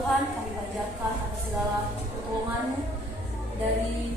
Tuhan, kami panjatkan atas segala pertolongan-Mu dari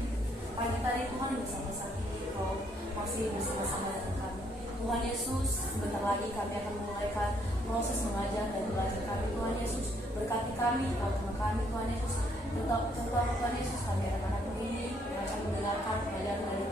pagi tadi. Tuhan, bersama-sama Kau masih bersama-sama dengan kami. Tuhan Yesus, sebentar lagi kami akan memulaikan proses mengajar dan belajar kami. Tuhan Yesus, berkati kami, Kau sama kami. Tuhan Yesus, terutama Tuhan Yesus, kami anak-anak ini yang akan mendengarkan pelajaran dari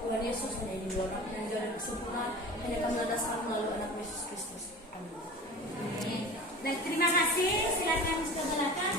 Tuhan Yesus menjadi dua orang yang jauh dan kesempurnaan hanya kami landaskan melalui anak Yesus Kristus. Amin. Baik, terima kasih. Silakan ke belakang.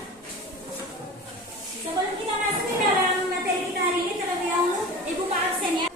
Sebelum kita masuk ke dalam materi kita hari ini, terlebih dahulu Ibu Pak absen ya.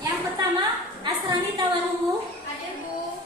Yang pertama, Astrani Tawarubu. Hadir Bu.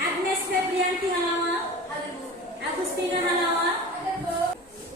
Agnes Febrianti Halawa. Hadir Bu. Agustina Halawa. Hadir Bu.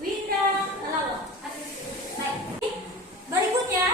Winda Halawa. Hadir Bu. Baik. Berikutnya,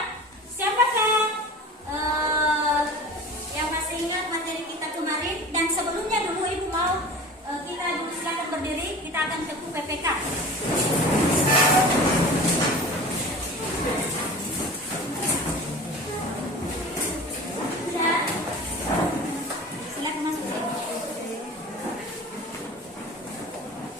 siapakah yang masih ingat materi kita kemarin? Dan sebelumnya dulu Ibu mau kita dulu silakan berdiri, kita akan ke PPK. Sudah? Silakan masuk.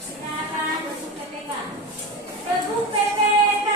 Silakan masuk PPK. Teguh PPK.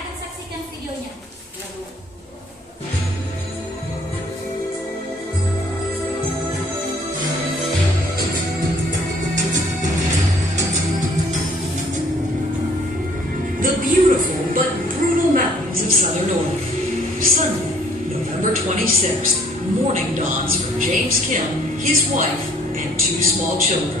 26th, morning dawns for James Kim, his wife, and 2 small children.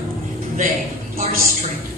They are stranded.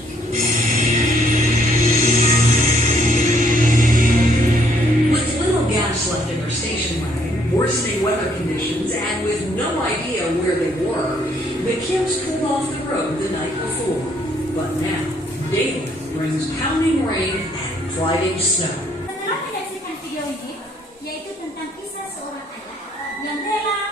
With little gas left in her station wagon, worsening weather conditions, and with no idea where they were, the Kims pulled off the road the night before. But now, daily brings pounding rain and driving snow. Setelah menyaksikan video ini, yaitu tentang kisah seorang anak yang rela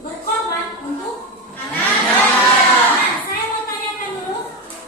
berkorban untuk anak. Nah, saya mau tanyakan dulu,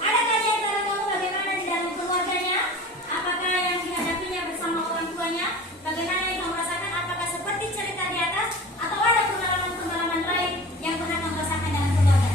adakah di antara kamu bagaimana di dalam keluarganya? Apakah yang dihadapinya bersama orang tuanya? Bagaimana yang kamu rasakan? Apakah seperti cerita di atas? Atau ada pengalaman-pengalaman lain yang pernah kamu rasakan dalam keluarga?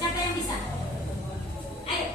Siapa yang bisa? Ayo.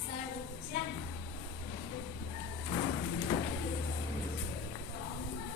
Silakan.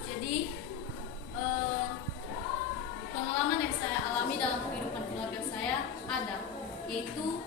Jadi pengalaman yang saya alami dalam kehidupan keluarga saya ada, yaitu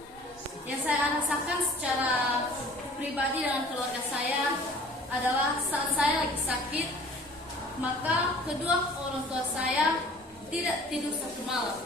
yang saya rasakan secara pribadi dalam keluarga saya adalah saat saya lagi sakit, maka kedua orang tua saya tidak tidur satu malam.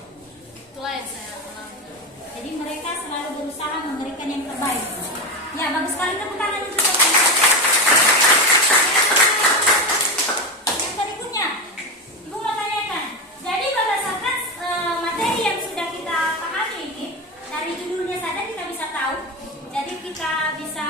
Itulah yang saya alami. Jadi mereka selalu berusaha memberikan yang terbaik. Ya, bagus sekali, tepuk tangan untuk mereka. Yang berikutnya, Ibu mau tanyakan. Jadi berdasarkan materi yang sudah kita pahami ini, dari judulnya saja kita bisa tahu. Jadi kita bisa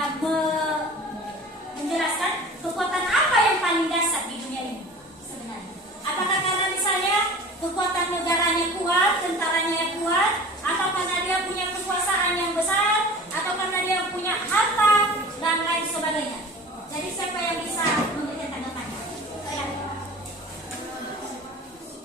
menjelaskan kekuatan apa yang paling dasar di dunia ini sebenarnya. Apakah karena misalnya kekuatan negaranya kuat, tentaranya yang kuat, atau karena dia punya kekuasaan yang besar, atau karena dia punya harta dan lain sebagainya. Jadi siapa yang bisa memberikan tanggapannya? Saya.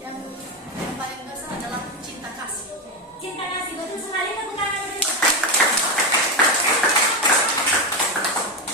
Yang paling dasar adalah cinta kasih. Cinta kasih, betul sekali, tepuk tangan untuk itu.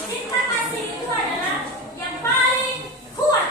Cinta kasih itu adalah yang paling kuat,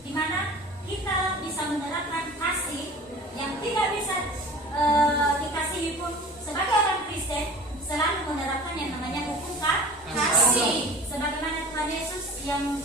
di mana kita bisa menerapkan kasih yang tidak bisa dikasihi pun sebagai orang Kristen selalu menerapkan yang namanya hukum kasih. Sebagaimana Tuhan Yesus yang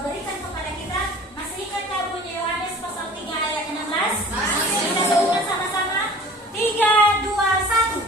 berikan kepada kita, masih ingat bunyi Yohanes pasal 3 ayat 16? Kita sebutkan sama-sama. 3, 2, 1.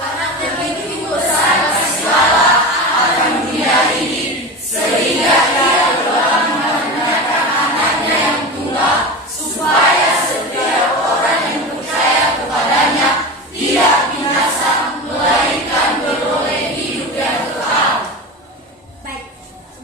Karena begitu besar kasih Allah akan dunia ini, sehingga Dia telah mengaruniakan anaknya yang tunggal, supaya setiap orang yang percaya kepadanya tidak binasa, melainkan beroleh hidup yang kekal. Baik,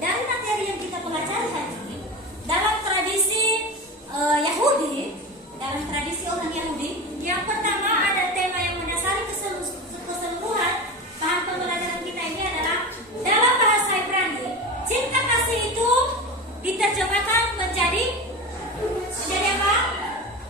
dari materi yang kita pelajari hari ini, dalam tradisi Yahudi, dalam tradisi orang Yahudi, yang pertama ada tema yang mendasari keseluruhan bahan pembelajaran kita ini adalah dalam bahasa Ibrani, cinta kasih itu diterjemahkan menjadi apa?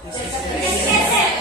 Menjadi kesed.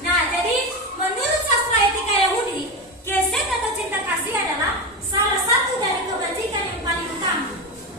Nah, jadi menurut sastra etika Yahudi, kesed atau cinta kasih adalah salah satu dari kebajikan yang paling utama.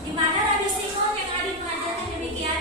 Di mana Rabi Simon yang adil mengajarkan demikian,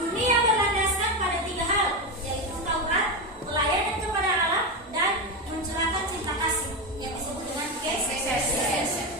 dunia berlandaskan pada 3 hal, yaitu Taurat, pelayanan kepada Allah, dan mencurahkan cinta kasih yang disebut dengan kesed.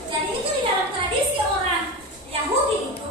Jadi itu di dalam tradisi orang Yahudi itu,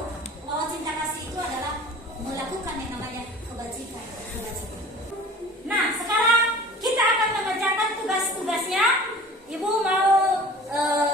bahwa cinta kasih itu adalah melakukan yang namanya kebajikan. Nah, sekarang kita akan mengerjakan tugas-tugasnya. Ibu mau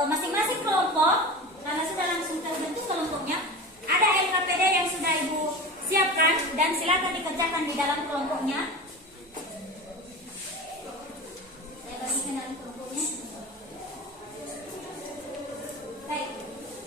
masing-masing kelompok, karena sudah langsung terbentuk kelompoknya, ada LKPD yang sudah Ibu siapkan dan silakan dikerjakan di dalam kelompoknya. Saya bagikan dalam kelompoknya. Baik,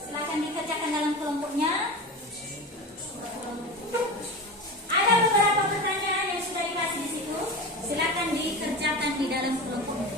silakan dikerjakan dalam kelompoknya. Ada beberapa pertanyaan yang sudah dikasih di situ. Silakan dikerjakan di dalam kelompoknya.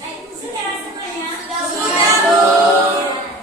Baik, sudah semuanya? Sudah, Bu.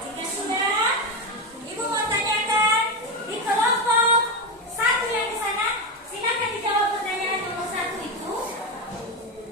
Jika sudah, Ibu mau tanyakan di kelompok 1 yang di sana, silakan dijawab pertanyaan nomor 1 itu.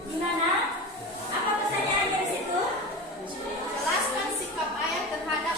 Gimana? Apa pertanyaannya di situ? Jelaskan sikap ayah terhadap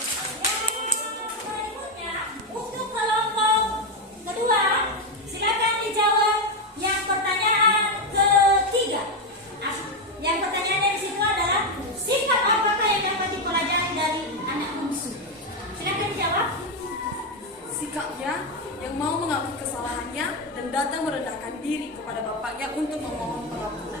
serta merendahkan diri kepada bapaknya untuk memohon pengampunan.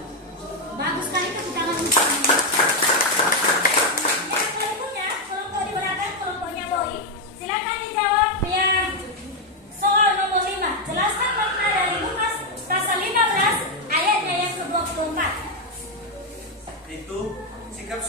Bagus sekali tepuk tangan untuk ini. Yang berikutnya, kelompok di belakang, kelompoknya Boy. Silakan dijawab yang soal nomor 5. Jelaskan makna dari Lukas pasal 15 ayatnya yang ke-24. Itu sikap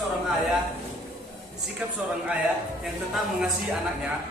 seorang ayah yang tetap mengasihi anaknya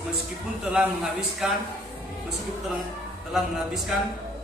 meskipun telah menghabiskan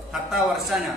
harta warisannya,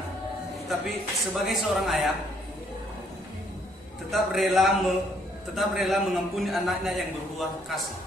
tetapi sebagai seorang ayah tetap rela mengampuni anaknya yang berbuat kasar.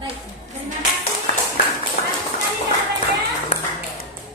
Baik, terima kasih. Bagus sekali jawabannya.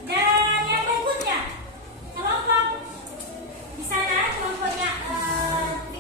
Dan yang berikutnya, kelompok di sana, kelompoknya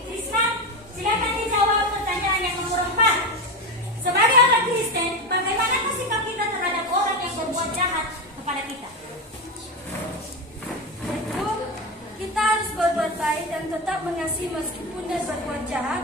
Krisna, silakan dijawab pertanyaan yang nomor 4. Sebagai orang Kristen, bagaimana sikap kita terhadap orang yang berbuat jahat kepada kita? Kita harus berbuat baik dan tetap mengasihi meskipun dia berbuat jahat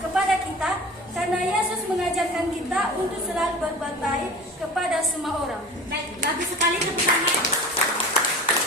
kepada kita, karena Yesus mengajarkan kita untuk selalu berbuat baik kepada semua orang. Baik, bagus sekali tepuk tangan.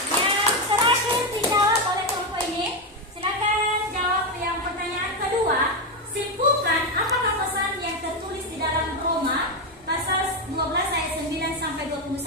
Yang terakhir dijawab oleh kelompok ini. Silakan jawab yang pertanyaan kedua. Simpulkan apakah pesan yang tertulis di dalam Roma pasal 12 ayat 9 sampai 21.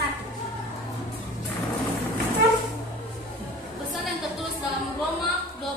Pesan yang tertulis dalam Roma 12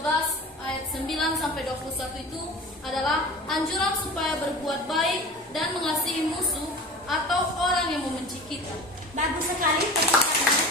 ayat 9 sampai 21 itu adalah anjuran supaya berbuat baik dan mengasihi musuh atau orang yang membenci kita. Bagus sekali pertanyaannya.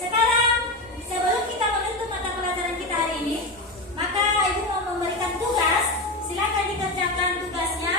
Sekarang sebelum kita menutup mata pelajaran kita hari ini, maka Ibu mau memberikan tugas. Silakan dikerjakan tugasnya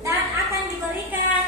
dan akan diberikan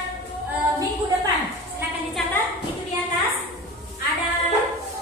minggu depan. Silakan dicatat, itu di atas ada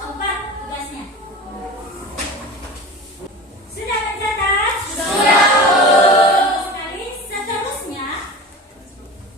4 tugasnya. Sudah mencatat? Sudah. Sekali. Seterusnya,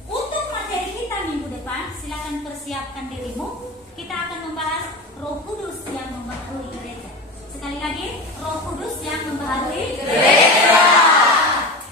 untuk materi kita minggu depan, silakan persiapkan dirimu. Kita akan membahas Roh Kudus yang membaharui gereja. Sekali lagi, Roh Kudus yang membaharui gereja.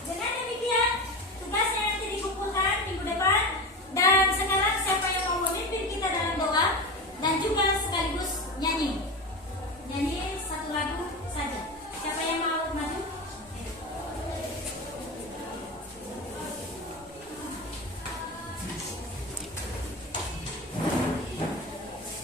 Dengan demikian, tugasnya nanti dikumpulkan minggu depan. Dan sekarang siapa yang mau memimpin kita dalam doa dan juga sekaligus nyanyi. Nyanyi satu lagu saja. Siapa yang mau maju?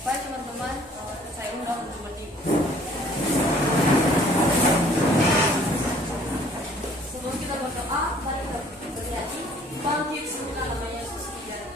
Baik teman-teman, saya undang untuk berdiri. Sebelum kita berdoa, mari kita berhati bangkit semoga nama Yesus dimuliakan.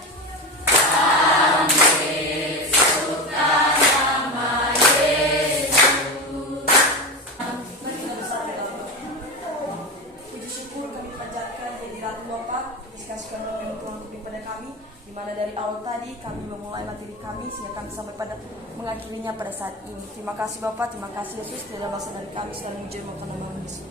Mari kita bersama dalam doa. Puji syukur kami panjatkan hadirat Bapa, dikasihkan oleh Tuhan kepada kami, di mana dari awal tadi kami memulai materi kami sehingga kami sampai pada mengakhirinya pada saat ini. Terima kasih Bapak, terima kasih Yesus, dalam masa dari kami selalu muji nama Yesus.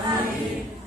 Amin.